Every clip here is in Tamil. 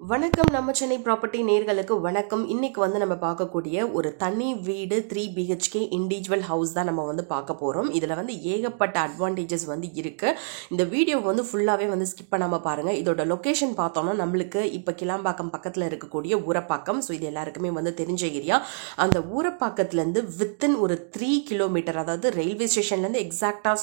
வணக்கம் நம்ம சென்னை ப்ராப்பர்ட்டி நேர்களுக்கு வணக்கம். இன்னைக்கு வந்து நம்ம பார்க்கக்கூடிய ஒரு தனி வீடு 3 BHK இண்டிவிஜுவல் ஹவுஸ் தான் நம்ம வந்து பார்க்க போகிறோம். இதில் வந்து ஏகப்பட்ட அட்வான்டேஜஸ் வந்து இருக்குது. இந்த வீடியோ வந்து ஃபுல்லாகவே வந்து ஸ்கிப் பண்ணாமல் பாருங்கள். இதோட லொக்கேஷன் பார்த்தோன்னா நம்மளுக்கு இப்போ கிளாம்பாக்கம் பக்கத்தில் இருக்கக்கூடிய ஊரப்பாக்கம். ஸோ இது எல்லாருக்குமே வந்து தெரிஞ்ச ஏரியா. அந்த ஊரப்பாக்கத்துலேருந்து வித்தின் ஒரு 3 கிலோமீட்டர், அதாவது ரயில்வே ஸ்டேஷன்லேருந்து எக்ஸாக்டாக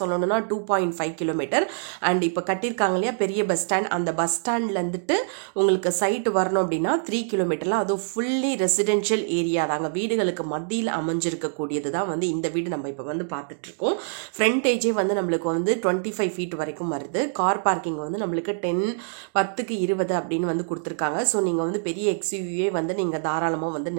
சொல்லணும்னா 2.5 கிலோமீட்டர். அண்ட் இப்போ கட்டியிருக்காங்க இல்லையா பெரிய பஸ் ஸ்டாண்ட், அந்த பஸ் ஸ்டாண்ட்லேருந்துட்டு உங்களுக்கு சைட்டு வரணும் அப்படின்னா 3 கிலோமீட்டரில், அதுவும் ஃபுல்லி ரெசிடென்ஷியல் ஏரியா தாங்க, வீடுகளுக்கு மத்தியில் அமைஞ்சிருக்கக்கூடியது தான் வந்து இந்த வீடு நம்ம இப்போ வந்து பார்த்துட்ருக்கோம். ஃப்ரண்டேஜே வந்து நம்மளுக்கு வந்து 25 ஃபீட் வரைக்கும் வருது. கார் பார்க்கிங் வந்து நம்மளுக்கு 10க்கு 20 அப்படின்னு வந்து கொடுத்துருக்காங்க. ஸோ நீங்கள் வந்து பெரிய எக்ஸ்யூவியே வந்து நீங்கள் தாராளமாக வந்து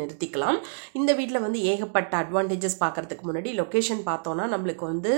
நிறுத்திக்கலாம். இந்த வீட்டில் வந்து ஏகப்பட்ட அட்வான்டேஜஸ் பார்க்குறதுக்கு முன்னாடி லொக்கேஷன் பார்த்தோன்னா நம்மளுக்கு வந்து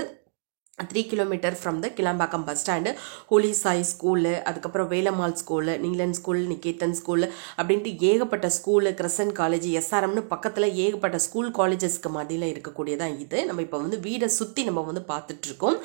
3 kilometre from the Kilambakkam bus stand, holy Sai school, அதுக்கப்புறம் Velammal school, Neelan school, Niketan school அப்படின்ட்டு ஏகப்பட்ட ஸ்கூலு, கிரசன்ட் காலேஜ், SRMனு பக்கத்தில் ஏகப்பட்ட ஸ்கூல் காலேஜஸ்க்கு மத்தியில் இருக்கக்கூடியதான் இது. நம்ம இப்போ வந்து வீடை சுற்றி நம்ம வந்து பார்த்துட்ருக்கோம்.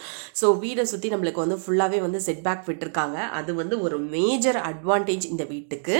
ஸோ வீடை சுற்றி நம்மளுக்கு வந்து ஃபுல்லாகவே வந்து செட்பேக் விட்டுருக்காங்க. அது வந்து ஒரு மேஜர் அட்வான்டேஜ் இந்த வீட்டுக்கு.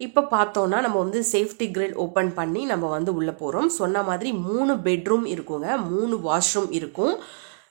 இப்போ பார்த்தோன்னா நம்ம வந்து சேஃப்டி கிரில் ஓப்பன் பண்ணி நம்ம வந்து உள்ளே போகிறோம். சொன்ன மாதிரி 3 பெட்ரூம் இருக்குங்க, 3 வாஷ்ரூம் இருக்கும்,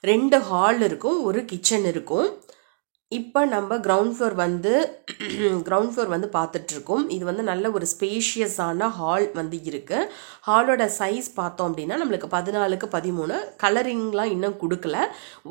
2 ஹால் இருக்கும், ஒரு கிச்சன் இருக்கும். இப்போ நம்ம கிரவுண்ட் ஃப்ளோர் வந்து பார்த்துட்ருக்கோம். இது வந்து நல்ல ஒரு ஸ்பேஷியஸான ஹால் வந்து இருக்குது. ஹாலோட சைஸ் பார்த்தோம் அப்படின்னா நம்மளுக்கு 14க்கு 13. கலரிங்லாம் இன்னும் கொடுக்கல.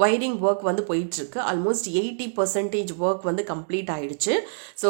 ஒயரிங் ஒர்க் வந்து போயிட்டுருக்கு. ஆல்மோஸ்ட் 80% ஒர்க் வந்து கம்ப்ளீட் ஆயிடுச்சு. ஸோ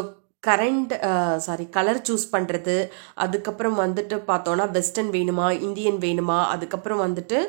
கலர் சூஸ் பண்ணுறது, அதுக்கப்புறம் வந்துட்டு பார்த்தோன்னா வெஸ்டர்ன் வேணுமா, இந்தியன் வேணுமா, அதுக்கப்புறம் வந்துட்டு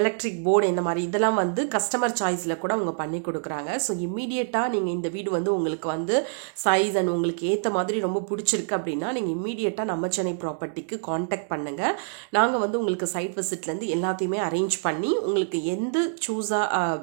எலக்ட்ரிக் போர்டு, இந்த மாதிரி இதெல்லாம் வந்து கஸ்டமர் சாய்ஸில் கூட அவங்க பண்ணி கொடுக்குறாங்க. ஸோ இம்மீடியட்டாக நீங்கள் இந்த வீடு வந்து உங்களுக்கு வந்து சைஸ் அண்ட் உங்களுக்கு ஏற்ற மாதிரி ரொம்ப பிடிச்சிருக்கு அப்படின்னா நீங்கள் இம்மீடியட்டாக நம்ம சென்னை ப்ராப்பர்ட்டிக்கு காண்டாக்ட் பண்ணுங்கள். நாங்கள் வந்து உங்களுக்கு சைட் விசிட்லேருந்து எல்லாத்தையுமே அரேஞ்ச் பண்ணி உங்களுக்கு எந்த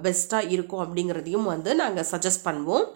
பெஸ்ட்டாக இருக்கும் அப்படிங்கிறதையும் வந்து நாங்கள் சஜஸ்ட் பண்ணுவோம்.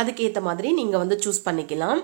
அதுக்கேற்ற மாதிரி நீங்கள் வந்து சூஸ் பண்ணிக்கலாம்.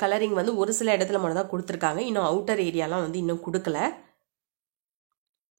கலரிங் வந்து ஒரு சில இடத்துல மட்டும் தான் கொடுத்துருக்காங்க, இன்னும் அவுட்டர் ஏரியாலாம் வந்து இன்னும் கொடுக்கல.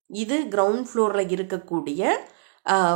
இது கிரவுண்ட் ஃப்ளோரில் இருக்கக்கூடிய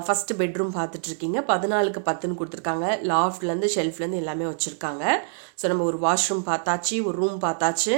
ஃபஸ்ட்டு பெட்ரூம் பார்த்துட்ருக்கீங்க. 14க்கு 10ன்னு கொடுத்துருக்காங்க. லாஃப்ட்லேருந்து ஷெல்ஃப்லேருந்து எல்லாமே வச்சுருக்காங்க. ஸோ நம்ம ஒரு வாஷ்ரூம் பார்த்தாச்சு, ஒரு ரூம் பார்த்தாச்சு,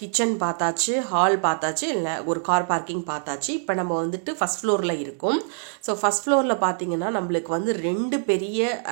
கிச்சன் பார்த்தாச்சு, ஹால் பார்த்தாச்சு, இல்லை ஒரு கார் பார்க்கிங் பார்த்தாச்சு. இப்போ நம்ம வந்துட்டு ஃபஸ்ட் ஃப்ளோரில் இருக்கோம். ஸோ ஃபஸ்ட் ஃப்ளோரில் பார்த்தீங்கன்னா நம்மளுக்கு வந்து 2 பெரிய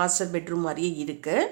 மாஸ்டர் பெட்ரூம் மாதிரியே இருக்குது.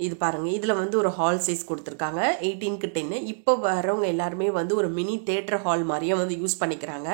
இது பாருங்கள், இதில் வந்து ஒரு ஹால் சைஸ் கொடுத்துருக்காங்க 18க்கு 10. இப்போ வரவங்க எல்லாருமே வந்து ஒரு மினி தேட்டர் ஹால் மாதிரியே வந்து யூஸ் பண்ணிக்கிறாங்க.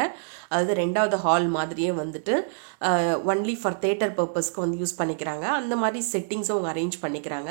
அதாவது 2வது ஹால் மாதிரியே வந்துட்டு ஒன்லி ஃபார் தேட்டர் பர்பஸ்க்கு வந்து யூஸ் பண்ணிக்கிறாங்க. அந்த மாதிரி செட்டிங்ஸும் அவங்க அரேஞ்ச் பண்ணிக்கிறாங்க.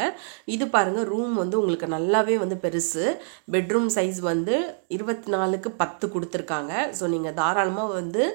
இது பாருங்கள், ரூம் வந்து உங்களுக்கு நல்லாவே வந்து பெருசு. பெட்ரூம் சைஸ் வந்து 24க்கு 10 கொடுத்துருக்காங்க. ஸோ நீங்கள் தாராளமாக வந்து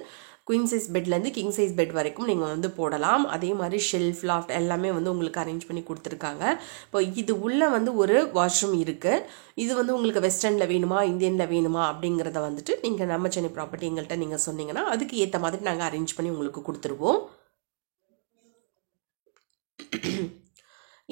குயின் சைஸ் பெட்லேருந்து கிங் சைஸ் பெட் வரைக்கும் நீங்கள் வந்து போடலாம். அதே மாதிரி ஷெல்ஃப், லாஃப்ட் எல்லாமே வந்து உங்களுக்கு அரேஞ்ச் பண்ணி கொடுத்துருக்காங்க. இப்போ இது உள்ளே வந்து ஒரு வாஷ்ரூம் இருக்குது. இது வந்து உங்களுக்கு வெஸ்டர்னில் வேணுமா, இந்தியனில் வேணுமா அப்படிங்கிறத வந்துட்டு நீங்கள் நம்ம சென்னை ப்ராப்பர்ட்டி எங்கள்கிட்ட நீங்கள் சொன்னீங்கன்னா அதுக்கு ஏற்ற மாதிரி நாங்கள் அரேஞ்ச் பண்ணி உங்களுக்கு கொடுத்துருவோம்.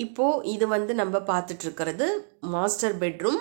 இப்போது இது வந்து நம்ம பார்த்துட்ருக்கிறது மாஸ்டர் பெட்ரூம்,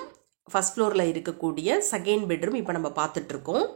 ஃபஸ்ட் ஃப்ளோரில் இருக்கக்கூடிய செகண்ட் பெட்ரூம் இப்போ நம்ம பார்த்துட்ருக்கோம்.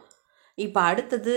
இப்போ அடுத்தது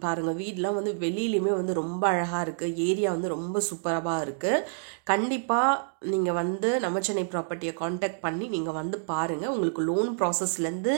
பாருங்கள், வீடெலாம் வந்து வெளியிலையுமே வந்து ரொம்ப அழகாக இருக்குது. ஏரியா வந்து ரொம்ப சூப்பராக இருக்குது. கண்டிப்பாக நீங்கள் வந்து நம்ம சென்னை ப்ராப்பர்ட்டியை காண்டாக்ட் பண்ணி நீங்கள் வந்து பாருங்கள். உங்களுக்கு லோன் ப்ராசஸ்லேருந்து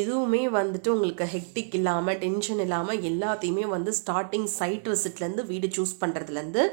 எதுவுமே வந்துட்டு உங்களுக்கு ஹெக்டிக் இல்லாமல், டென்ஷன் இல்லாமல் எல்லாத்தையுமே வந்து ஸ்டார்டிங் சைட் விசிட்லேருந்து வீடு சூஸ் பண்ணுறதுலேருந்து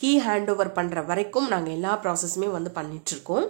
கீ ஹேண்ட் ஓவர் பண்ணுற வரைக்கும் நாங்கள் எல்லா ப்ராசஸுமே வந்து பண்ணிகிட்ருக்கோம்.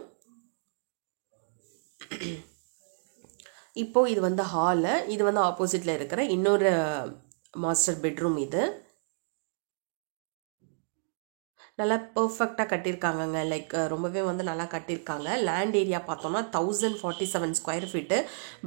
இப்போது இது வந்து ஹாலு, இது வந்து ஆப்போசிட்டில் இருக்கிற இன்னொரு மாஸ்டர் பெட்ரூம். இது நல்லா பர்ஃபெக்டாக கட்டியிருக்காங்கங்க. லைக் ரொம்பவே வந்து நல்லா கட்டியிருக்காங்க. லேண்ட் ஏரியா பார்த்தோம்னா 1047 ஸ்கொயர் ஃபீட்டு.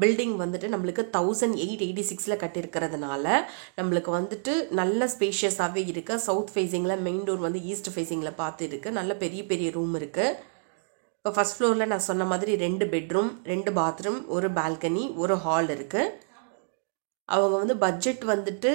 பில்டிங் வந்துட்டு நம்மளுக்கு 1886 கட்டியிருக்கிறதுனால நம்மளுக்கு வந்துட்டு நல்ல ஸ்பேஷியஸாகவே இருக்குது. சவுத் ஃபேஸிங்கில், மெயின் டோர் வந்து ஈஸ்ட் ஃபேஸிங்கில் பார்த்து இருக்குது. நல்ல பெரிய பெரிய ரூம் இருக்குது. இப்போ ஃபஸ்ட் ஃப்ளோரில் நான் சொன்ன மாதிரி 2 பெட்ரூம், 2 பாத்ரூம், ஒரு பால்கனி, ஒரு ஹால் இருக்குது. அவங்க வந்து பட்ஜெட் வந்துட்டு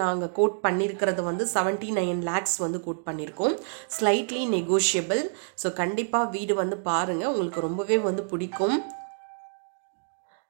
நாங்கள் கோட் பண்ணியிருக்கிறது வந்து 79 lakhs வந்து கோட் பண்ணியிருக்கோம். Slightly negotiable. ஸோ கண்டிப்பாக வீடு வந்து பாருங்கள், உங்களுக்கு ரொம்பவே வந்து பிடிக்கும்.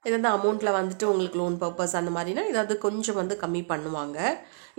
ஏதாவது அமௌண்ட்டில் வந்துட்டு உங்களுக்கு லோன் பர்பஸ் அந்த மாதிரினா ஏதாவது கொஞ்சம் வந்து கம்மி பண்ணுவாங்க.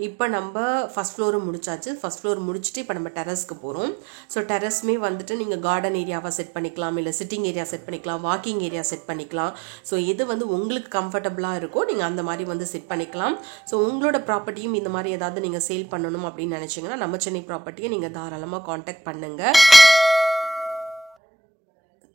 இப்போ நம்ம ஃபஸ்ட் ஃப்ளோரும் முடிச்சாச்சு. ஃபஸ்ட் ஃப்ளோர் முடிச்சுட்டு இப்போ நம்ம டெரஸ்க்கு போகிறோம். ஸோ டெரஸ்மே வந்துட்டு நீங்கள் கார்டன் ஏரியாவாக செட் பண்ணிக்கலாம், இல்லை சிட்டிங் ஏரியா செட் பண்ணிக்கலாம், வாக்கிங் ஏரியா செட் பண்ணிக்கலாம். ஸோ எது வந்து உங்களுக்கு கம்ஃபர்டபுளாக இருக்கோ நீங்கள் அந்த மாதிரி வந்து செட் பண்ணிக்கலாம். ஸோ உங்களோட ப்ராப்பர்ட்டியும் இந்த மாதிரி ஏதாவது நீங்கள் சேல் பண்ணணும் அப்படின்னு நினச்சிங்கன்னா நம்ம சென்னை ப்ராப்பர்ட்டியை நீங்கள் தாராளமாக காண்டாக்ட் பண்ணுங்கள்.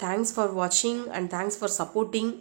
தேங்க்ஸ் ஃபார் வாட்சிங் அண்ட் தேங்க்ஸ் ஃபார் சப்போர்ட்டிங்.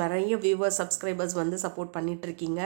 நிறைய வியூவர்ஸ் சப்ஸ்கிரைபர்ஸ் வந்து சப்போர்ட் பண்ணிகிட்ருக்கீங்க.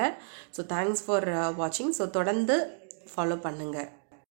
ஸோ தேங்க்ஸ் ஃபார் வாட்சிங். ஸோ தொடர்ந்து ஃபாலோ பண்ணுங்கள்.